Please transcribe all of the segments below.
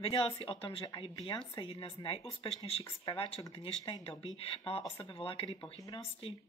Vedela si o tom, že aj Beyoncé, jedna z najúspešnejších speváčok dnešnej doby, mala o sebe voľakedy pochybnosti?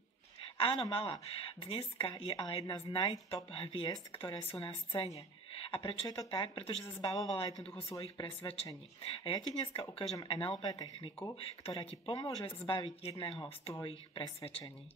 Áno, mala. Dneska je ale jedna z najtop hviezd, ktoré sú na scéne. A prečo je to tak? Pretože sa zbavovala jednoducho svojich presvedčení. A ja ti dneska ukážem NLP techniku, ktorá ti pomôže zbaviť jedného z tvojich presvedčení.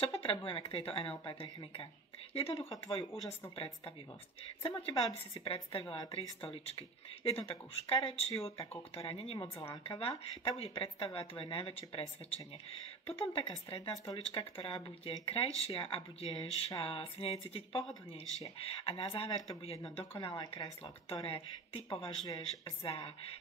Čo potrebujeme k tejto NLP technike? Jednoducho tvoju úžasnú predstavivosť. Chcem od teba, aby si predstavila 3 stoličky. Jednu takú škarečiu, takú, ktorá není moc lákavá, tá bude predstavovať tvoje najväčšie presvedčenie. Potom taká stredná stolička, ktorá bude krajšia a budeš si nej cítiť pohodlnejšie. A na záver to bude jedno dokonalé kreslo, ktoré ty považuješ za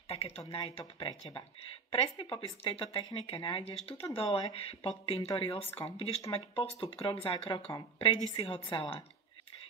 takéto najtop pre teba. Presný popis k tejto technike nájdeš tuto dole pod týmto reelskom. Budeš to mať postup krok za krokom. Prejdi si ho celé.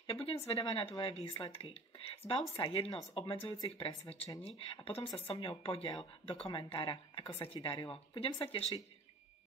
Ja budem zvedavá na tvoje výsledky. Zbav sa jedno z obmedzujúcich presvedčení a potom sa so mňou podiel do komentára, ako sa ti darilo. Budem sa tešiť.